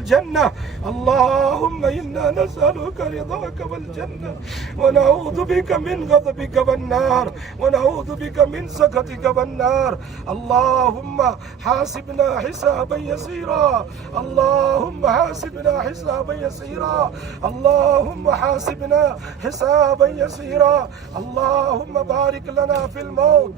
الجنة. اللهم إنا نسألك رضاك والجنة، ونعوذ بك من غضبك والنار، ونعوذ بك من سخطك والنار. اللهم حاسبنا حسابا يسيرا، اللهم حاسبنا حسابا يسيرا، اللهم حاسبنا حسابا يسيرا. اللهم بارك لنا في الموت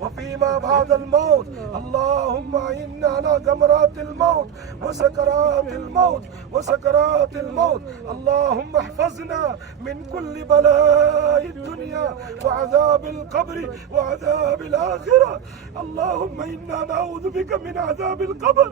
وفيما بعد الموت. اللهم إنا على غمرات الموت وسكرات الموت وسكرات الموت. اللهم احفظنا من كل بلاء الدنيا وعذاب القبر وعذاب الآخرة. اللهم إنا نعوذ بك من عذاب القبر،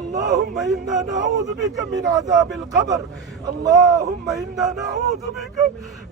اللهم إنا نعوذ بك من عذاب القبر، اللهم إنا نعوذ بك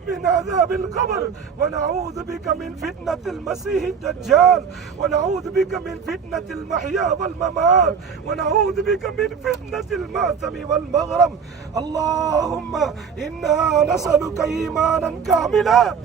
من عذاب القبر، ونعوذ بك من فتنة المسيح الدجال، ونعوذ بك من فتنة المحيا والممات، ونعوذ بك من فتنة المأثم والمغرم. اللهم إنا نسألك إيمانا كاملا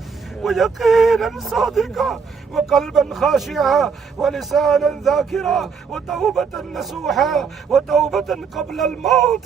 ويقينا صادقا وقلبا خاشعا ولسانا ذاكرا وتوبة نصوحا وتوبة قبل الموت،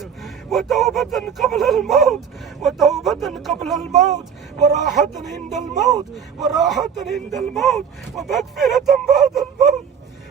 وتوبة قبل الموت، وتوبة قبل الموت، وراحة عند الموت، وراحة عند الموت، ومغفرة بعد الموت،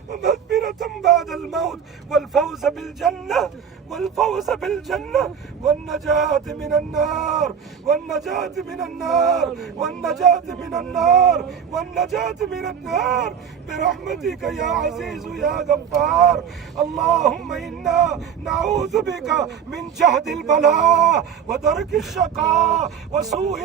ومغفرة بعد الموت، والفوز بالجنة، والفوز بالجنة، والنجاة من النار، والنجاة من النار، والنجاة من النار، والنجاة من النار برحمتك يا عزيز يا غفار. اللهم إنا نعوذ بك من جهد البلاء ودرك الشقاء وسوء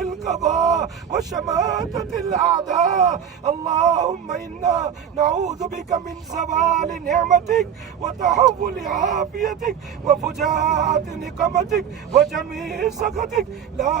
القضاء وشماتة الأعداء. اللهم إنا نعوذ بك من زوال نعمتك وتحول عافيتك وفجاءة نقمتك وجميع سخطك. لا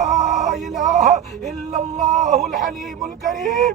إله إلا الله الحليم الكريم،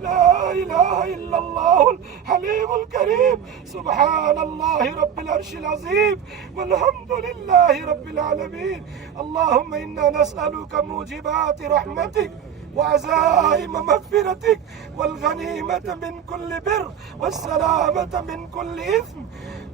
لا إله إلا الله الحليم الكريم. سبحان الله رب العرش العظيم، والحمد لله رب العالمين. اللهم إنا نسألك موجبات رحمتك وعزائم مغفرتك والغنيمة من كل بر والسلامة من كل إثم.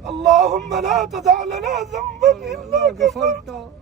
اللهم لا تدع لنا ذنبا إلا غفرته،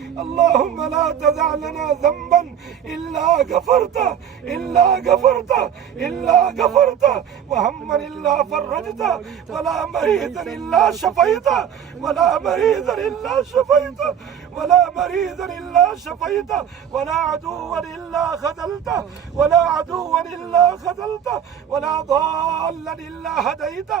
اللهم لا تدع لنا ذنبا إلا غفرته، إلا غفرته، إلا غفرته، وهما إلا فرجته، ولا مريضا إلا شفيته، ولا مريضا إلا شفيته، ولا مريضا إلا شفيته، ولا عدوا إلا خذلته، ولا عدوا إلا خذلته، ولا ضالا إلا هديته،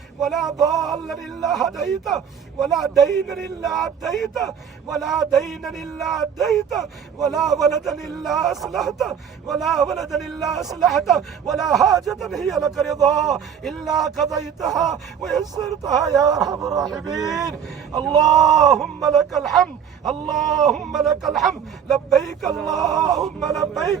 ولا ضالا إلا هديته، ولا دينا إلا أديته، ولا دينا إلا أديته، ولا ولدا إلا أصلحته، ولا ولدا إلا أصلحته، ولا حاجة هي لك رضا إلا قضيتها ويسرتها يا أرحم الراحمين. اللهم لك الحمد، اللهم لك الحمد. لبيك اللهم لبيك،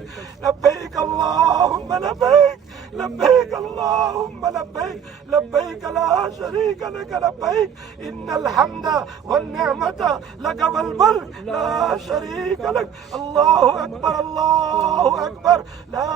لبيك اللهم لبيك، لبيك اللهم لبيك، لبيك لا شريك لك لبيك. إن الحمد والنعمة لك والملك لا شريك لك. الله أكبر، الله أكبر، لا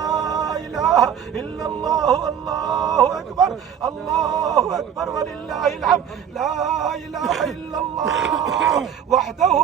إله إلا الله، الله أكبر، الله أكبر ولله الحمد. لا إله إلا الله وحده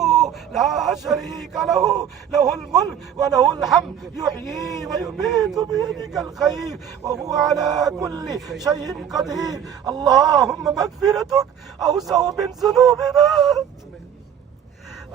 لا شريك له، له الملك وله الحمد، يحيي ويميت بيدك الخير وهو على كل شيء قدير. اللهم مغفرتك أوسع من ذنوبنا،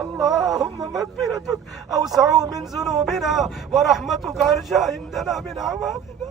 اللهم مغفرتك أوسع من ذنوبنا، ورحمتك أرجى عندنا من أعمالنا،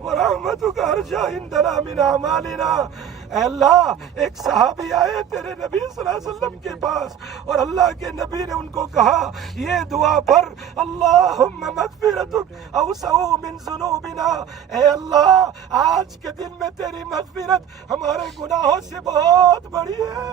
ورحمتك أرجى عندنا من أعمالنا. اے اللہ، ایک صحابی آئے تیرے نبی صلی اللہ علیہ وسلم کے پاس، اور اللہ کے نبی نے ان کو کہا یہ دعا پڑھ، اللہم مغفرتک اوسع من ذنوبنا. اے اللہ، آج کے دن میں تیری مغفرت ہمارے گناہوں سے بہت بڑی ہے،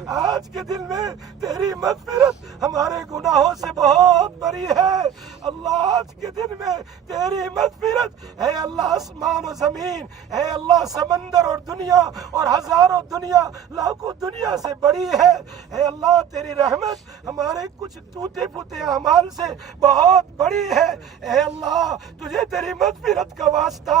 آج کے دن میں تیری مغفرت ہمارے گناہوں سے بہت بڑی ہے. اللہ، آج کے دن میں تیری مغفرت، اے اللہ، آسمان و زمین، اے اللہ، سمندر اور دنیا اور ہزاروں دنیا لاکھوں دنیا سے بڑی ہے۔ اے اللہ تیری رحمت ہمارے کچھ ٹوٹے پھوٹے اعمال سے بہت بڑی ہے۔ اے اللہ تجھے تیری مغفرت کا واسطہ،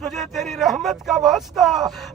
تجھے تیری رحمت کا واسطہ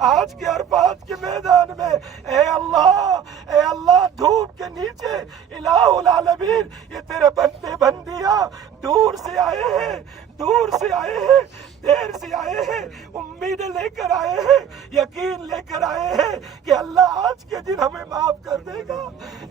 آج کے عرفات کے میدان میں اے اللہ دھوپ کے نیچے الہ العالمین یہ تیرے بندے بندیاں دور سے آئے ہیں، دور سے آئے ہیں، دیر سے آئے ہیں، امید لے کر آئے ہیں، یقین لے کر آئے ہیں کہ اللہ آج کے دن ہمیں معاف کر دے گا۔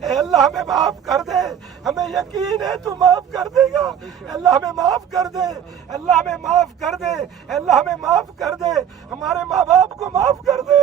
اے اللہ ہمیں معاف کر دے، ہمیں یقین ہے تو معاف کر دے گا۔ اللہ ہمیں معاف کر دے، اللہ ہمیں معاف کر دے، اللہ ہمیں معاف کر دے، ہمارے ماں باپ کو معاف کر دے،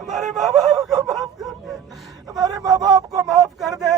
ہمارے ماں باپ کو معاف کر دے، ہمارے ماں باپ کو معاف کر دے۔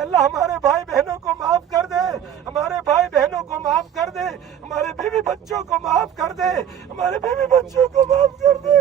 اللہ ہمارے بھائی بہنوں کو معاف کر دے، ہمارے بھائی بہنوں کو معاف کر دے، ہمارے بیوی بچوں کو معاف کر دے، ہمارے بیوی بچوں کو معاف کر دے،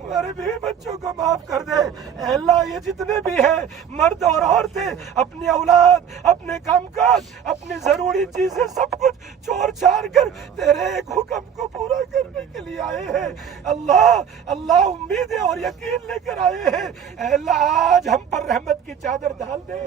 ہمارے بیوی بچوں کو معاف کر دے۔ اے اللہ یہ جتنے بھی ہیں مرد اور عورتیں اپنی اولاد، اپنے کام کاج، اپنی ضروری چیزیں سب کچھ چھوڑ چھاڑ کر تیرے ایک حکم کو پورا کرنے کے لیے آئے ہیں۔ اللہ امیدیں اور یقین لے کر آئے ہیں۔ اے اللہ آج ہم پر رحمت کی چادر ڈال دے،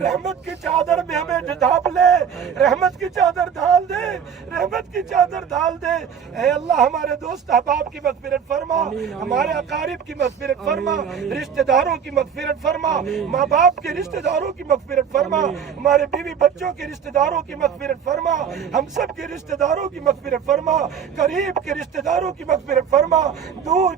رحمت کی چادر میں ہمیں ڈھانپ لے، رحمت کی چادر ڈال دے، رحمت کی چادر ڈال دے۔ اے اللہ ہمارے دوست احباب کی مغفرت فرما، ہمارے اقارب کی مغفرت فرما، رشتہ داروں کی مغفرت فرما، ماں باپ کے رشتہ داروں کی مغفرت فرما، ہمارے بیوی بچوں کے رشتہ داروں کی مغفرت فرما، ہم سب کے رشتہ داروں کی مغفرت فرما، قریب کے رشتہ داروں کی مغفرت فرما، دور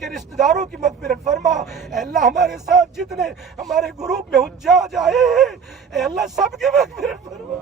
کے رشتہ داروں کی مغفرت فرما۔ اے اللہ ہمارے ساتھ جتنے ہمارے گروپ میں حجاج آئے ہیں اے اللہ سب کی مغفرت فرما،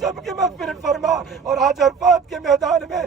سب کی مغفرت فرما۔ اور آج عرفات کے میدان میں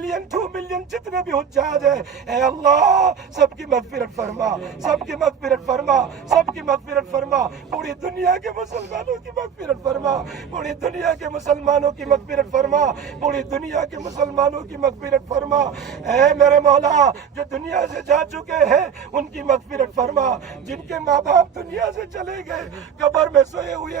1-2 ملین جتنے بھی حجاج ہیں اے اللہ سب کی مغفرت فرما، سب کی مغفرت فرما، سب کی مغفرت فرما۔ پوری دنیا کے مسلمانوں کی مغفرت فرما، پوری دنیا کے مسلمانوں کی مغفرت فرما، پوری دنیا کے مسلمانوں کی مغفرت فرما۔ اے میرے مولا جو دنیا سے جا چکے ہیں ان کی مغفرت فرما، جن کے ماں باپ دنیا سے چلے گئے قبر میں سوئے ہوئے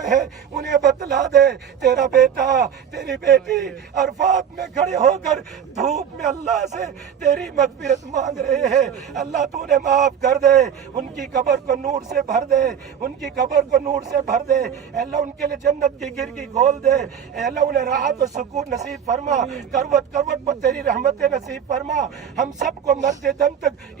ہیں انہیں بتلا دے تیرا بیٹا تیری بیٹی عرفات میں کھڑے ہو کر دھوپ میں اللہ سے تیری مغفرت مانگ رہے ہیں۔ اللہ تو نے معاف کر دے، ان کی قبر کو نور سے بھر دے، ان کی قبر کو نور سے بھر دے۔ اے اللہ ان کے لیے جنت کی کھڑکی کھول دے۔ اے اللہ انہیں راحت و سکون نصیب فرما، کروٹ کروٹ پر تیری رحمتیں نصیب فرما۔ ہم سب کو مرتے دم تک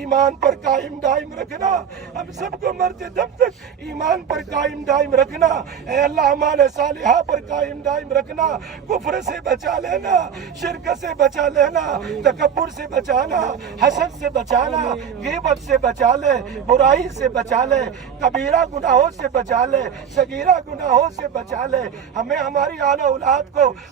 ایمان پر قائم دائم رکھنا، ہم سب کو مرتے دم تک ایمان پر قائم دائم رکھنا۔ اے اللہ اعمال صالحہ پر قائم دائم رکھنا، کفر سے بچا لینا، شرک سے بچا لینا، تکبر سے بچانا، حسد سے بچانا، غیبت سے بچا لے، برائی سے بچا لے، کبیرہ گناہوں سے بچا لے، صغیرہ گناہوں سے بچا لے۔ ہمیں ہماری آل اولاد کو،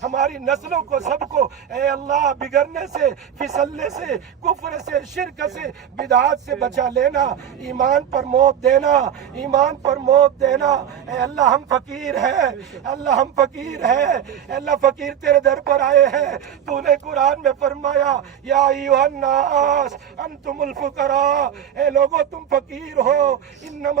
ہماری نسلوں کو، سب کو اے اللہ بگڑنے سے، پھسلنے سے، کفر سے، شرک سے، بدعات سے بچا لینا، ایمان پر موت دینا، ایمان پر موت دینا۔ اے اللہ ہم فقیر ہیں، اللہ ہم فقیر ہیں، اے اللہ فقیر تیرے در پر آئے ہیں۔ تو نے قرآن میں فرمایا یا ایھا الناس انتم الفقراء، اے لوگو تم فقیر ہو، انما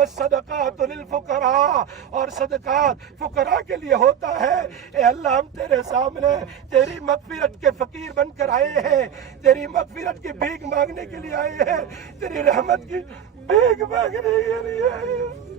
الصدقات للفقراء، اور صدقات فقراء کے لیے ہوتا ہے۔ اے اللہ ہم تیرے سامنے تیری مغفرت کے فقیر بن کر آئے ہیں، تیری مغفرت کی بھیک مانگنے کے لیے آئے ہیں، تیری رحمت کی بھیک مانگنے کے لیے آئے ہیں۔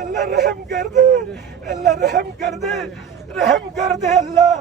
اللہ رحم کر دے، اللہ رحم کر دے، رحم کر دے اللہ،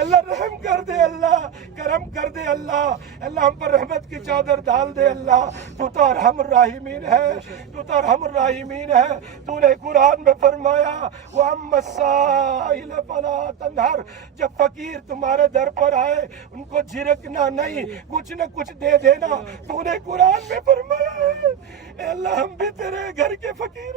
اللہ رحم کر دے اللہ، کرم کر دے اللہ، اللہ ہم پر رحمت کی چادر ڈال دے اللہ۔ تو تو ارحم الراحمین ہے، تو تو ارحم الراحمین ہے۔ تو نے قرآن میں فرمایا وَأَمَّا السَّائِلَ فَلَا تَنْهَرْ، جب فقیر تمہارے در پر آئے ان کو جھڑکنا نہیں، کچھ نہ کچھ دے دینا۔ تو نے قرآن میں فرمایا ہے اے اللہ ہم بھی تیرے گھر کے فقیر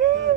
ہیں،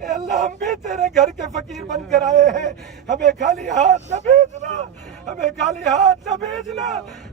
اے اللہ ہم بھی تیرے گھر کے فقیر بن کر آئے ہیں۔ ہمیں خالی ہاتھ نہ بھیجنا، ہمیں خالی ہاتھ نہ بھیجنا،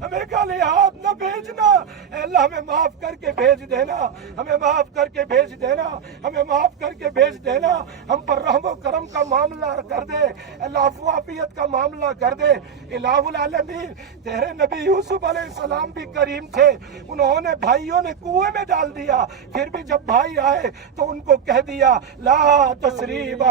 ہمیں خالی ہاتھ نہ بھیجنا۔ اے اللہ ہمیں معاف کر کے بھیج دینا، ہمیں معاف کر کے بھیج دینا، ہمیں معاف کر کے بھیج دینا۔ ہم پر رحم و کرم کا معاملہ کر دے، اللہ عفو عافیت کا معاملہ کر دے۔ الہ العالمین تیرے نبی یوسف علیہ السلام بھی کریم تھے، انہوں نے بھائیوں نے کنویں میں ڈال دیا، پھر بھی جب بھائی آئے تو ان کو کہہ دیا لا تثریب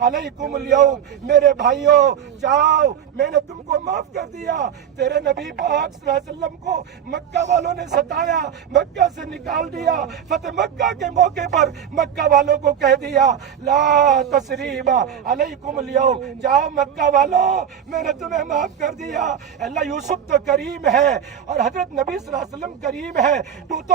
علیکم اليوم، میرے بھائیوں جاؤ میں نے تم کو معاف معاف کر دیا. تیرے نبی پاک صلی اللہ علیہ وسلم کو مکہ والوں نے ستایا, مکہ سے نکال دیا. فتح مکہ کے موقع پر مکہ والوں کو کہہ دیا لا تثریب علیکم الیوم, جاؤ مکہ والوں میں نے تمہیں معاف کر دیا. اللہ یوسف تو کریم ہے اور حضرت نبی صلی اللہ علیہ وسلم کریم ہے, تو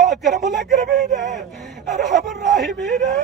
اکرم الاکرمین ہے, ارحم الراحمین ہے.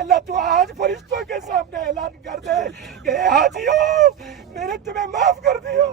اللہ تو آج فرشتوں کے سامنے اعلان کر دے کہ اے حاجیوں میں نے تمہیں معاف کر دیا.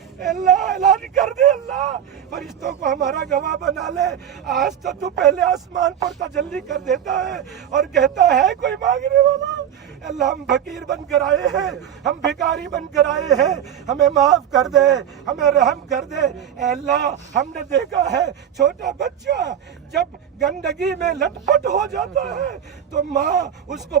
اللہ اعلان کر دے, اللہ فرشتوں کو ہمارا گواہ بنا لے. آج تو پہلے آسمان پر تجلی کر دیتا ہے اور کہتا ہے کوئی مانگنے والا. اللہ ہم فقیر بن کر آئے ہیں, ہم بھکاری بن کر آئے ہیں, ہمیں معاف کر دے, ہمیں رحم کر دے. اے اللہ ہم نے دیکھا ہے چھوٹا بچہ جب گندگی میں لٹ پٹ ہو جاتا ہے تو ماں اس کو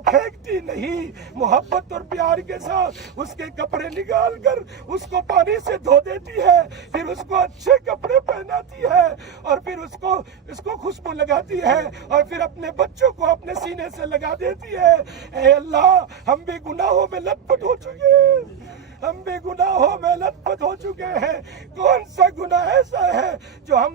پھینکتی نہیں, محبت اور پیار کے ساتھ اس کے کپڑے نکال کر اس کو پانی سے دھو دیتی ہے, پھر اس کو اچھے کپڑے پہناتی ہے اور پھر اس کو خوشبو لگاتی ہے اور پھر اپنے بچوں کو اپنے سینے سے لگا دیتی ہے. اے اللہ ہم بھی گناہوں میں لٹ پٹ ہو چکے ہیں, ہم بھی گناہوں میں لت پت ہو چکے ہیں. کون سا گناہ ایسا ہے جو ہم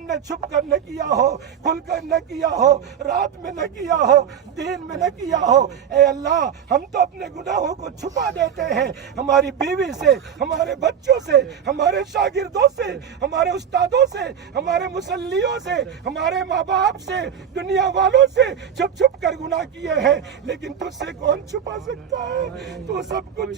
نے چھپ کر نہ کیا ہو, کھل کر نہ کیا ہو, رات میں نہ کیا ہو, دین میں نہ کیا ہو. اے اللہ ہم تو اپنے گناہوں کو چھپا دیتے ہیں, ہماری بیوی سے, ہمارے بچوں سے, ہمارے شاگردوں سے, ہمارے استادوں سے, ہمارے مسلیوں سے, ہمارے ماں باپ سے, دنیا والوں سے چھپ چھپ کر گناہ کیے ہیں. لیکن تجھ سے کون چھپا سکتا ہے, تو سب کچھ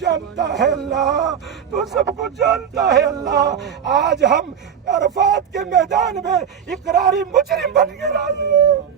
جانتا ہے. اللہ تو سب کچھ جانتا ہے. اللہ آج ہم عرفات کے میدان میں اقراری مجرم بن کے آئے ہیں,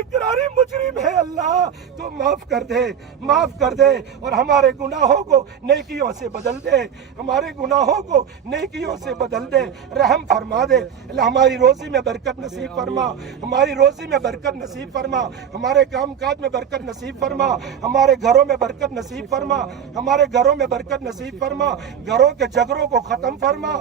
اقراری مجرم ہے. اللہ تو معاف کر دے, معاف کر دے اور ہمارے گناہوں کو نیکیوں سے بدل دے, ہمارے گناہوں کو نیکیوں سے بدل دے, رحم فرما دے. اللہ ہماری روزی میں برکت نصیب فرما, ہماری روزی میں برکت نصیب فرما, ہمارے کام کاج میں برکت نصیب فرما, ہمارے گھروں میں برکت نصیب فرما, ہمارے گھروں میں برکت نصیب فرما. گھروں کے جھگڑوں کو ختم فرما,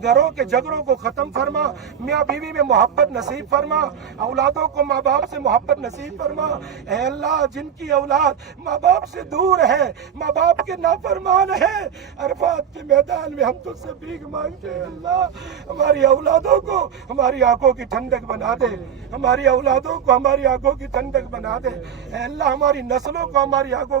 گھروں کے جھگڑوں کو ختم فرما. میاں بیوی میں محبت نصیب فرما, اولادوں کو ماں باپ سے محبت نصیب فرما. اے اللہ جن کی اولاد ماں باپ سے دور ہے, ماں باپ کے نافرمان ہے, عرفات کے میدان میں ہم تجھ سے بھیک مانگتے ہیں. اللہ ہماری اولادوں کو ہماری آنکھوں کی ٹھنڈک بنا دے, ہماری اولادوں کو ہماری آنکھوں کی ٹھنڈک بنا دے. اے اللہ ہماری نسلوں کو ہماری آنکھوں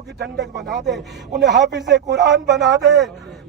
کی ٹھنڈک بنا دے, انہیں حافظ قرآن بنا دے,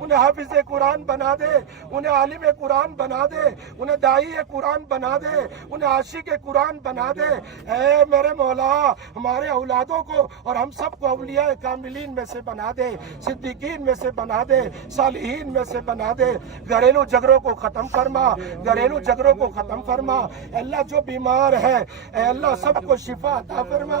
انہیں حافظ قرآن بنا دے, انہیں عالم قرآن بنا دے, انہیں داعی قرآن بنا دے, انہیں عاشق قرآن بنا دے. اے میرے مولا ہمارے اولادوں کو اور ہم سب کو اولیاء کاملین میں سے بنا دے, صدیقین میں سے بنا دے, صالحین میں سے بنا دے. گھریلو جھگڑوں کو ختم فرما, گھریلو جھگڑوں کو ختم فرما. اللہ جو بیمار ہے اے اللہ سب کو شفا عطا فرما.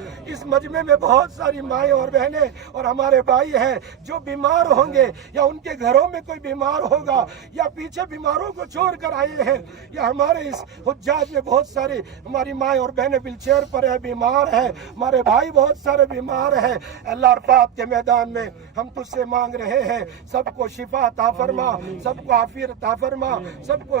اس مجمع میں بہت ساری مائیں اور بہنیں اور ہمارے بھائی ہیں جو بیمار ہوں گے, یا ان کے گھروں میں کوئی بیمار ہوگا, یا پیچھے بیماروں کو چھوڑ کر آئے ہیں, یا ہمارے اس حجاج میں بہت سارے ہماری مائیں اور بہنیں ویل چیئر پر ہے, بیمار ہے, ہمارے بھائی بہت سارے بیمار ہیں. اللہ عرفات کے میدان میں ہم تجھ سے مانگ رہے ہیں, سب کو شفا عطا فرما, سب کو عافیت عطا فرما, سب کو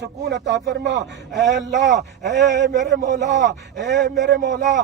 سکون عطا فرما. اے اللہ اے میرے مولا, اے میرے مولا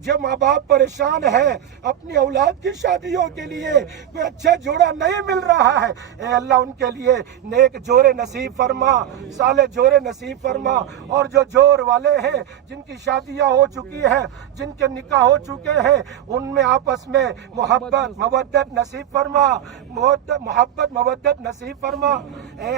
جو ماں باپ پریشان ہے اپنی اولاد کی شادیوں کے لیے, کوئی اچھا جوڑا نہیں مل رہا ہے, اے اللہ ان کے لیے نیک جوڑے نصیب فرما, صالح جوڑے نصیب فرما. اور جو جور والے ہیں جن کی شادیاں ہو چکی ہیں, جن کے نکاح ہو چکے ہیں, ان میں آپس میں محبت مودت نصیب فرما, محبت مودت نصیب فرما. اے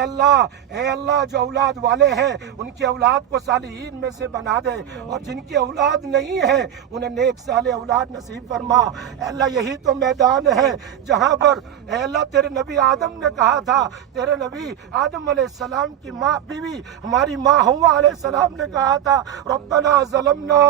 اللہ جو اولاد والے ہیں ان کی اولاد کو صالحین میں سے بنا دے, اور جن کی اولاد نہیں ہے انہیں نیک صالح اولاد نصیب فرما. اے اللہ یہی تو میدان ہے جہاں پر اے اللہ تیرے نبی آدم نے کہا تھا, تیرے نبی آدم علیہ السلام کی ماں بیوی ہماری ماں حوا علیہ السلام نے کہا تھا ربنا ظلمنا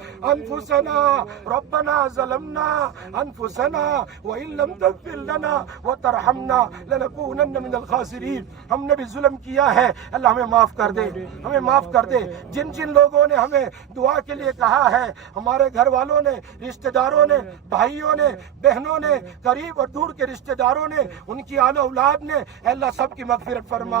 انفسنا, ربنا ظلمنا انفسنا وان لم تغفر لنا وترحمنا لنكونن من الخاسرین. ہم نے بھی ظلم کیا ہے, اللہ ہمیں معاف کر دے, ہمیں معاف کر دے. جن لوگوں نے ہمیں دعا کے لیے کہا ہے, ہمارے گھر والوں نے, رشتہ داروں نے, بھائیوں نے, بہنوں نے, قریب اور دور کے رشتہ داروں نے, ان کی آل اولاد نے, اے اللہ سب کی مغفرت فرما,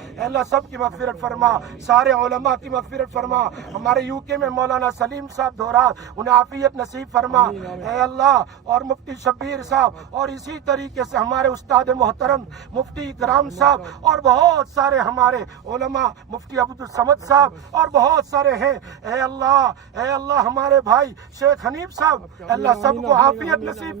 اے اللہ سب کی مغفرت فرما, سارے علماء کی مغفرت فرما. ہمارے یو کے میں مولانا سلیم صاحب دھورات, انہیں عافیت نصیب فرما اے اللہ, اور مفتی شبیر صاحب, اور اسی طریقے سے ہمارے استاد محترم مفتی اکرام صاحب, اور بہت سارے ہمارے علماء مفتی عبدالصمد صاحب اور بہت سارے ہیں، اے اللہ ہمارے بھائی شیخ حنیف صاحب، اللہ سب کو عافیت نصیب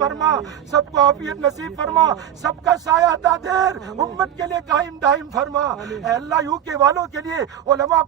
فرما، سب کو عافیت نصیب فرما، سب کا سایہ دادیر امت کے لیے قائم دائم فرما، اے اللہ یو کے والوں کے لیے علماء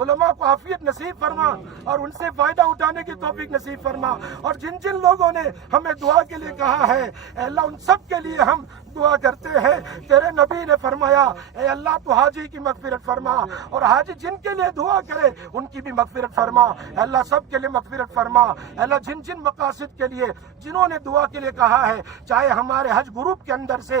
کو عافیت نصیب فرما اور ان سے فائدہ اٹھانے کی توفیق نصیب فرما، اور جن لوگوں نے ہمیں دعا کے لیے کہا ہے اے اللہ ان سب کے لیے ہم دعا کرتے ہیں۔ تیرے نبی نے فرمایا اے اللہ تو حاجی کی مغفرت فرما، اور حاجی جن کے لیے دعا کرے ان کی بھی مغفرت فرما، اے اللہ سب کے لیے مغفرت فرما، اے اللہ جن مقاصد کے لیے جنہوں نے دعا کے لیے کہا ہے، چاہے ہمارے حج گروپ کے اندر سے،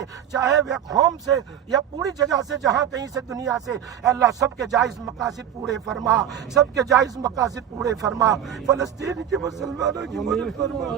چاہے بیک ہوم سے، یا پوری جگہ سے، جہاں کہیں سے دنیا سے، اے اللہ سب کے جائز مقاصد پورے فرما، سب کے جائز مقاصد پورے فرما، فلسطین کے مسلمانوں کی مدد فرما،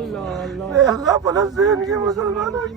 اے اللہ فلسطین کے مسلمانوں کی،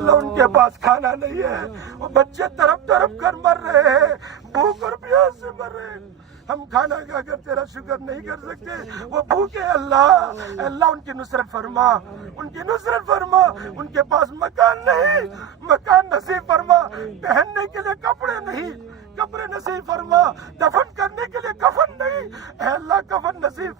اللہ ان کے پاس کھانا نہیں ہے، وہ بچے تڑپ کر مر رہے ہیں، بھوک اور پیاس سے مر رہے ہیں، ہم کھانا کھا کر تیرا شکر نہیں کر سکتے، وہ بھوکے، اللہ ان کی نصرت فرما، ان کی نصرت فرما، ان کے پاس مکان نہیں، مکان نصیب فرما، پہننے کے لیے کپڑے نہیں، کپڑے نصیب فرما، دفن کرنے کے لیے کفن نہیں، اے اللہ کفن نصیب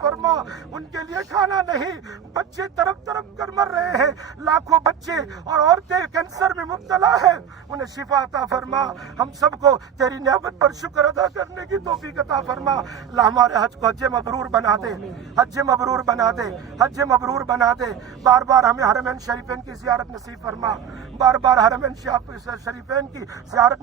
فرما، ان کے لیے کھانا نہیں، بچے تڑپ کر مر رہے ہیں، لاکھوں بچے اور عورتیں کینسر میں مبتلا ہیں، انہیں شفا عطا فرما، ہم سب کو تیری نعمت پر شکر ادا کرنے کی توفیق عطا فرما، اللہ ہمارے حج کو حج مبرور بنا دے، حج مبرور بنا دے، حج مبرور بنا دے، بار بار ہمیں حرمین شریفین کی زیارت نصیب فرما، بار بار حرمین شریفین کی زیارت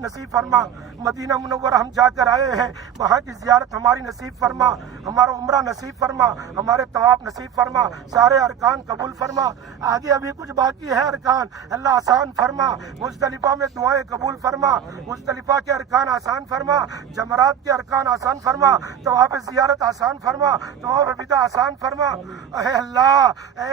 نصیب فرما، مدینہ منورہ ہم جا کر آئے ہیں، وہاں کی زیارت ہماری نصیب فرما، ہمارا عمرہ نصیب فرما، ہمارے طواف نصیب فرما، سارے ارکان قبول فرما، آگے ابھی کچھ باقی ہے ارکان، اللہ آسان فرما، مزدلفہ میں دعائیں قبول فرما، مزدلفہ کے ارکان آسان فرما، جمرات کے ارکان آسان فرما، طواف زیارت آسان فرما، طواف وداع آسان فرما، اے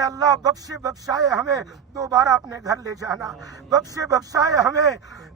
اللہ بخشائے ہمیں دوبارہ اپنے گھر لے جانا، بخشائے ہمیں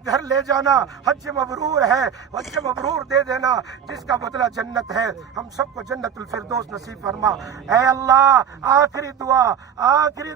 گھر لے جانا، حج مبرور ہے، حج مبرور دے دینا جس کا بدلہ جنت ہے، ہم سب کو جنت الفردوس نصیب فرما، اے اللہ آخری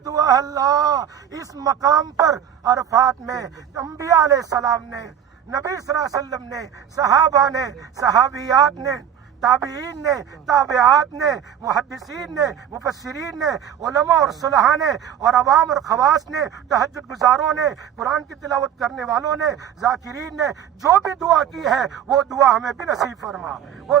دعا اللہ اس مقام پر عرفات میں انبیاء علیہ السلام نے، نبی صلی اللہ علیہ وسلم نے، صحابہ نے، صحابیات نے، تابعین نے، تابعات نے، محدثین نے، مفسرین نے، علماء اور صلحاء نے، اور عوام اور خواص نے، تہجد گزاروں نے، قرآن کی تلاوت کرنے والوں نے، ذاکرین نے جو بھی دعا کی ہے وہ دعا ہمیں بھی نصیب فرما، وہ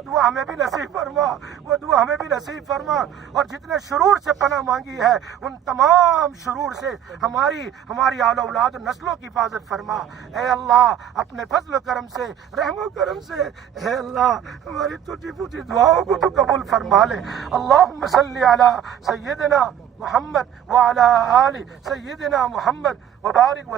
دعا ہمیں بھی نصیب فرما، وہ دعا ہمیں بھی نصیب فرما، اور جتنے شرور سے پناہ مانگی ہے ان تمام شرور سے ہماری آل اولاد و نسلوں کی حفاظت فرما، اے اللہ اپنے فضل و کرم سے، رحم و کرم سے، اے اللہ ہماری ٹوٹی پوٹی دعاؤں کو تو قبول فرما لے، اللہم صلی علی سیدنا محمد وعلى آل سيدنا محمد وبارك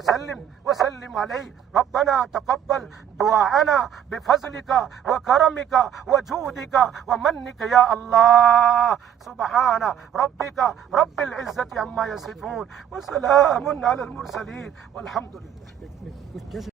وسلم عليه، ربنا تقبل دعاءنا بفضلك وكرمك وجودك ومنك يا الله، سبحان ربك رب العزة عما يصفون وسلام على المرسلين والحمد لله۔